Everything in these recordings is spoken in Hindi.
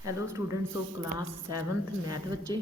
Hello students of class 7th math बच्चे।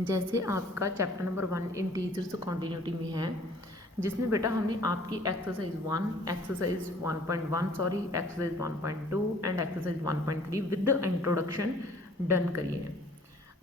जैसे आपका चैप्टर नंबर 1 इंटीजर्स कॉन्टीन्यूटी में है, जिसमें बेटा हमने आपकी exercise 1, exercise 1.1 sorry exercise 1.2 and exercise 1.3 with the introduction done करी है।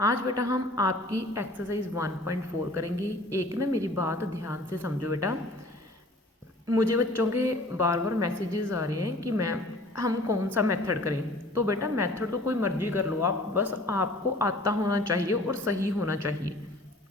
आज बेटा हम आपकी एक्सरसाइज 1.4 करेंगे। एक ना मेरी बात ध्यान से समझो बेटा, मुझे बच्चों के बार बार मैसेजेस आ रहे हैं कि मैम हम कौन सा मेथड करें। तो बेटा मेथड तो कोई मर्जी कर लो आप, बस आपको आता होना चाहिए और सही होना चाहिए,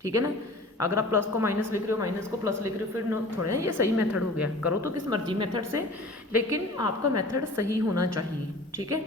ठीक है ना। अगर आप प्लस को माइनस लिख रहे हो, माइनस को प्लस लिख रहे हो, फिर थोड़े ना ये सही मेथड हो गया। करो तो किस मर्जी मेथड से, लेकिन आपका मेथड सही होना चाहिए, ठीक है।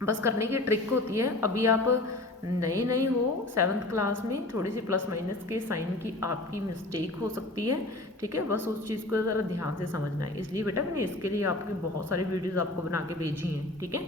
बस करने की ट्रिक होती है। अभी आप नए नए हो 7th क्लास में, थोड़ी सी प्लस माइनस के साइन की आपकी मिस्टेक हो सकती है, ठीक है। बस उस चीज़ को ज़रा ध्यान से समझना है। इसलिए बेटा मैंने इसके लिए आपकी बहुत सारी वीडियोस आपको बना के भेजी हैं, ठीक है।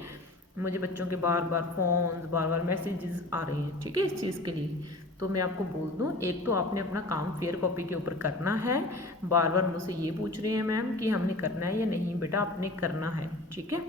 मुझे बच्चों के बार बार फ़ोन, बार बार मैसेजेस आ रहे हैं, ठीक है, इस चीज़ के लिए। तो मैं आपको बोल दूं, एक तो आपने अपना काम फेयर कॉपी के ऊपर करना है। बार बार मुझसे ये पूछ रहे हैं मैम कि हमने करना है या नहीं, बेटा आपने करना है, ठीक है।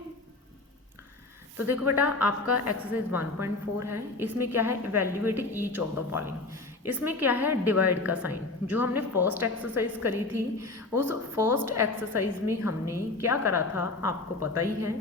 तो देखो बेटा आपका एक्सरसाइज 1.4 है। इसमें क्या है, evaluate each of the following. इसमें क्या है, डिवाइड का साइन। जो हमने फर्स्ट एक्सरसाइज करी थी, उस फर्स्ट एक्सरसाइज में हमने क्या करा था आपको पता ही है,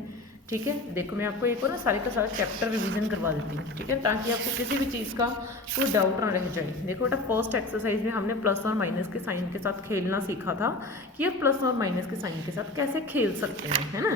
ठीक है। देखो मैं आपको एक बार ना सारे का सारा चैप्टर रिवीजन करवा देती हूँ, ठीक है, ताकि आपको किसी भी चीज़ का कोई डाउट ना रह जाए। देखो बेटा फर्स्ट एक्सरसाइज में हमने प्लस और माइनस के साइन के साथ खेलना सीखा था कि अब प्लस और माइनस के साइन के साथ कैसे खेल सकते हैं, है ना।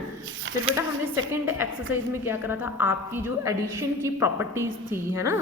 फिर बेटा हमने सेकेंड एक्सरसाइज में क्या करा था, आपकी जो एडिशन की प्रॉपर्टीज़ थी, है ना,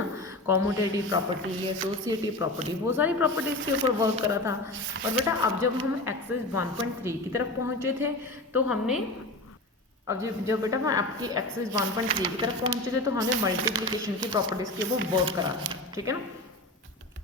कॉम्यूटेटिव प्रॉपर्टी, एसोसिएटिव प्रॉपर्टी, वो सारी प्रॉपर्टीज़ के ऊपर वर्क करा था। और बेटा अब जब हम एक्सरसाइज 1.3 की तरफ पहुँचे थे, तो हमने अब जब बेटा मैं आपकी एक्सरसाइज 1.3 की तरफ पहुंचे थे, तो हमने मल्टीप्लिकेशन की प्रॉपर्टीज़ के ऊपर वर्क करा, ठीक है ना।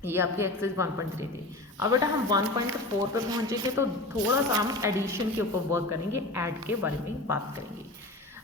ये आपकी एक्सरसाइज 1.3 थी। अब बेटा हम 1.4 पे पहुंचे थे, तो थोड़ा सा हम एडिशन के ऊपर वर्क करेंगे, ऐड के बारे में बात करेंगे।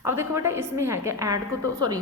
अब देखो बेटा इसमें है क्या, ऐड को तो सॉरी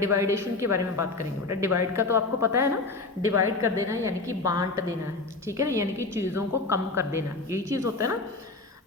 डिवाइडेशन के बारे में बात करेंगे। बेटा डिवाइड का तो आपको पता है ना, डिवाइड कर देना यानी कि बांट देना है, ठीक है ना, यानी कि चीज़ों को कम कर देना, यही चीज़ होता है ना।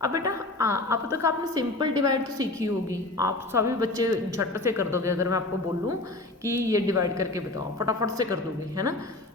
अब बेटा अब तक आपने सिंपल डिवाइड तो सीखी होगी, आप सभी बच्चे झट से कर दोगे। अगर मैं आपको बोलूँ कि ये डिवाइड करके बताओ, फटाफट से कर दोगे, है ना।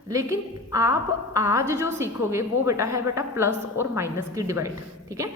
लेकिन आप आज जो सीखोगे वो बेटा है बेटा प्लस और माइनस की डिवाइड, ठीक है।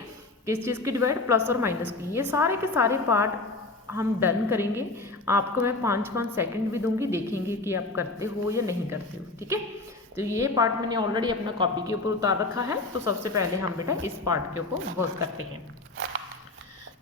किस चीज़ की डिवाइड, प्लस और माइनस की। ये सारे के सारे पार्ट हम डन करेंगे। आपको मैं 5-5 सेकंड भी दूंगी, देखेंगे कि आप करते हो या नहीं करते हो, ठीक है। तो ये पार्ट मैंने ऑलरेडी अपना कॉपी के ऊपर उतार रखा है। तो सबसे पहले हम बेटा इस पार्ट के ऊपर वर्क करते हैं।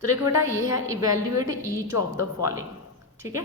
तो देखो बेटा ये है evaluate each of the following, ठीक है,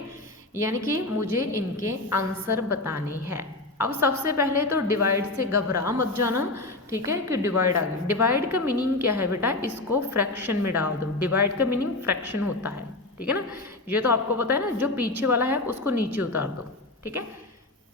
यानी कि मुझे इनके आंसर बताने हैं। अब सबसे पहले तो डिवाइड से घबरा मत जाना, ठीक है, कि डिवाइड आ गई। डिवाइड का मीनिंग क्या है बेटा, इसको फ्रैक्शन में डाल दो। डिवाइड का मीनिंग फ्रैक्शन होता है, ठीक है ना। ये तो आपको पता है ना, जो पीछे वाला है उसको नीचे उतार दो, ठीक है।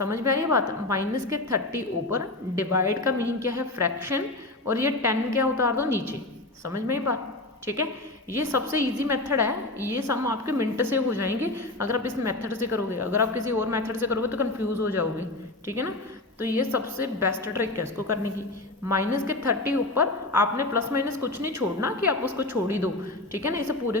समझ में आ रही है बात। माइनस के 30 ऊपर, डिवाइड का मीनिंग क्या है, फ्रैक्शन, और ये 10 क्या उतार दो नीचे। समझ में ही बात, ठीक है। ये सबसे इजी मेथड है, ये सम आपके मिनट से हो जाएंगे अगर आप इस मेथड से करोगे। अगर आप किसी और मेथड से करोगे तो कंफ्यूज हो जाओगे, ठीक है ना। तो ये सबसे बेस्ट ट्रिक है इसको करने की। माइनस के 30 ऊपर आपने प्लस माइनस कुछ नहीं छोड़ना कि आप उसको छोड़ ही दो, ठीक है ना। इसे पूरे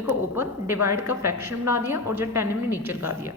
को ऊपर डिवाइड का फ्रैक्शन बना दिया और जो 10 में नीचे लगा दिया।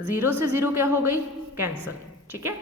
0 से 0 क्या हो गई, कैंसिल, ठीक है।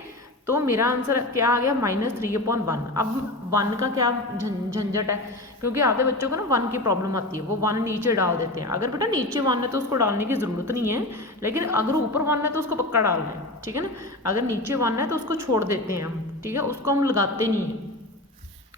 तो मेरा आंसर क्या आ गया, -3/1। अब 1 का क्या झंझट है, क्योंकि आधे बच्चों को ना 1 की प्रॉब्लम आती है, वो 1 नीचे डाल देते हैं। अगर बेटा नीचे 1 है तो उसको डालने की ज़रूरत नहीं है, लेकिन अगर ऊपर 1 है तो उसको पक्का डालना है, ठीक है ना। अगर नीचे 1 है तो उसको छोड़ देते हैं हम, ठीक है, उसको हम लगाते नहीं हैं।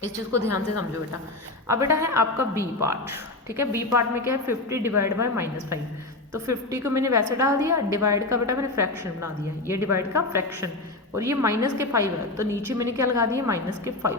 इस चीज़ को ध्यान से समझो बेटा। अब बेटा है आपका बी पार्ट, ठीक है। बी पार्ट में क्या है, 50 डिवाइड बाय -5। तो 50 को मैंने वैसे डाल दिया, डिवाइड का बेटा मैंने फ्रैक्शन बना दिया, ये डिवाइड का फ्रैक्शन, और ये -5 है तो नीचे मैंने क्या लगा दिया, -5,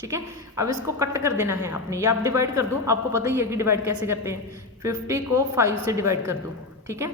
ठीक है। अब इसको कट कर देना है आपने, या आप डिवाइड कर दो, आपको पता ही है कि डिवाइड कैसे करते हैं। 50 को 5 से डिवाइड कर दो, ठीक है।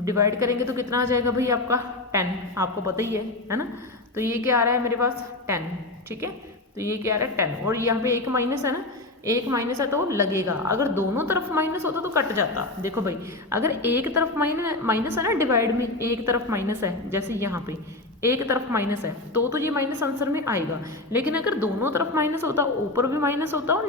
डिवाइड करेंगे तो कितना आ जाएगा भाई आपका 10, आपको पता ही है ना। तो ये क्या आ रहा है मेरे पास 10, ठीक है। तो ये क्या आ रहा है 10, और यहाँ पे एक माइनस है ना, एक माइनस है तो लगेगा। अगर दोनों तरफ माइनस होता तो कट जाता। देखो भाई अगर एक तरफ माइनस है ना, डिवाइड में एक तरफ माइनस है, जैसे यहाँ पे एक तरफ माइनस है तो ये माइनस आंसर में आएगा। लेकिन अगर दोनों तरफ माइनस होता, ऊपर भी माइनस होता और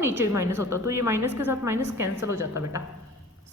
नीचे भी माइनस होता, तो ये माइनस के साथ माइनस कैंसिल हो जाता बेटा।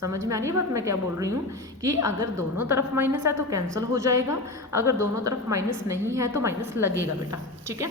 समझ में आ रही है बात मैं क्या बोल रही हूँ कि अगर दोनों तरफ माइनस है तो कैंसिल हो जाएगा, अगर दोनों तरफ माइनस नहीं है तो माइनस लगेगा बेटा, ठीक है।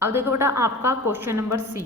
अब देखो बेटा आपका क्वेश्चन नंबर सी,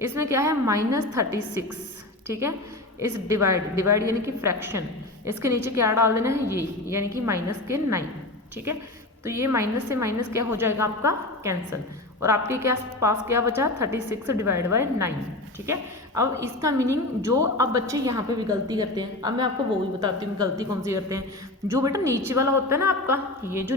इसमें क्या है -36, ठीक है। इस डिवाइड यानी कि फ्रैक्शन, इसके नीचे क्या डाल देना है ये, यानी कि -9, ठीक है। तो ये माइनस से माइनस क्या हो जाएगा आपका कैंसिल, और आपके क्या पास क्या बचा 36 डिवाइड बाई 9, ठीक है। अब इसका मीनिंग जो अब बच्चे यहाँ पे भी गलती करते हैं, अब मैं आपको वो भी बताती हूँ गलती कौन सी करते हैं। जो बेटा नीचे वाला होता है ना आपका, ये जो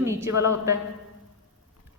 नीचे वाला होता है,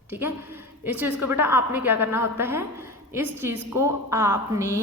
ठीक है, इस चीज़ को बेटा आपने क्या करना होता है, इस चीज़ को आपने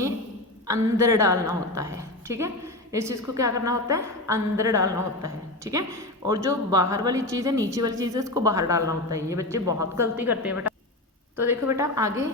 अंदर डालना होता है, ठीक है। इस चीज़ को क्या करना होता है, अंदर डालना होता है, ठीक है। और जो बाहर वाली चीज़ है, नीचे वाली चीज़ है, इसको बाहर डालना होता है। ये बच्चे बहुत गलती करते हैं बेटा। तो देखो बेटा आगे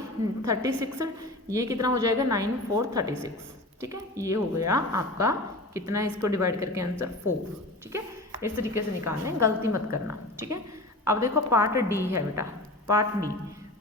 36, ये कितना हो जाएगा 9 4 36, ठीक है। ये हो गया आपका कितना है, इसको डिवाइड करके आंसर 4, ठीक है। इस तरीके से निकालना है, गलती मत करना, ठीक है। अब देखो पार्ट डी है बेटा, पार्ट डी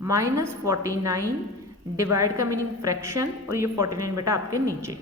-49 डिवाइड का मीनिंग फ्रैक्शन, और ये 49 बेटा आपके नीचे।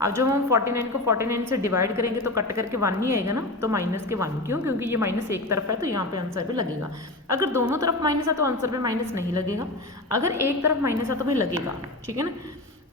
अब जब हम 49 को 49 से डिवाइड करेंगे तो कट करके 1 नहीं आएगा ना, तो -1 क्यों, क्योंकि ये माइनस एक तरफ है तो यहाँ पे आंसर पे लगेगा। अगर दोनों तरफ माइनस है तो आंसर पे माइनस नहीं लगेगा, अगर एक तरफ माइनस है तो भी लगेगा, ठीक है ना।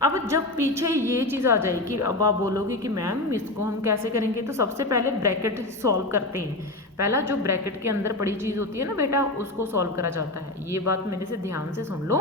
अब जब पीछे ये चीज़ आ जाएगी, अब आप बोलोगे कि मैम इसको हम कैसे करेंगे, तो सबसे पहले ब्रैकेट सॉल्व करते हैं। पहला जो ब्रैकेट के अंदर पड़ी चीज़ होती है ना बेटा, उसको सॉल्व करा जाता है। ये बात मेरे से ध्यान से सुन लो,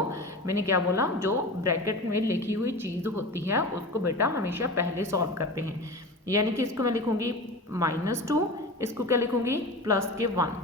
मैंने क्या बोला, जो ब्रैकेट में लिखी हुई चीज़ होती है उसको बेटा हमेशा पहले सॉल्व करते हैं। यानी कि इसको मैं लिखूंगी -2, इसको क्या लिखूंगी +1,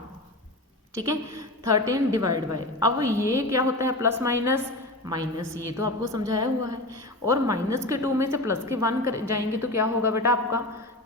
ठीक है। 13 डिवाइड बाय, अब ये क्या होता है प्लस माइनस माइनस, ये तो आपको समझाया हुआ है, और -2 में से +1 कर जाएंगे तो क्या होगा बेटा आपका,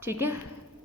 ठीक है।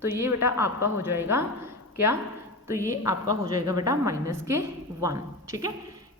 तो ये बेटा आपका हो जाएगा क्या, तो ये आपका हो जाएगा बेटा -1, ठीक है।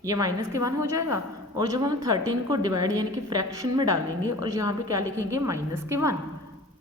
ये -1 हो जाएगा, और जब हम 13 को डिवाइड यानी कि फ्रैक्शन में डालेंगे और यहाँ पे क्या लिखेंगे -1,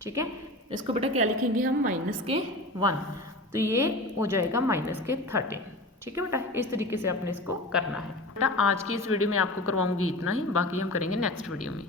ठीक है। इसको बेटा क्या लिखेंगे हम -1, तो ये हो जाएगा -13, ठीक है बेटा। इस तरीके से आपने इसको करना है बेटा। आज की इस वीडियो में आपको करवाऊंगी इतना ही, बाकी हम करेंगे नेक्स्ट वीडियो में।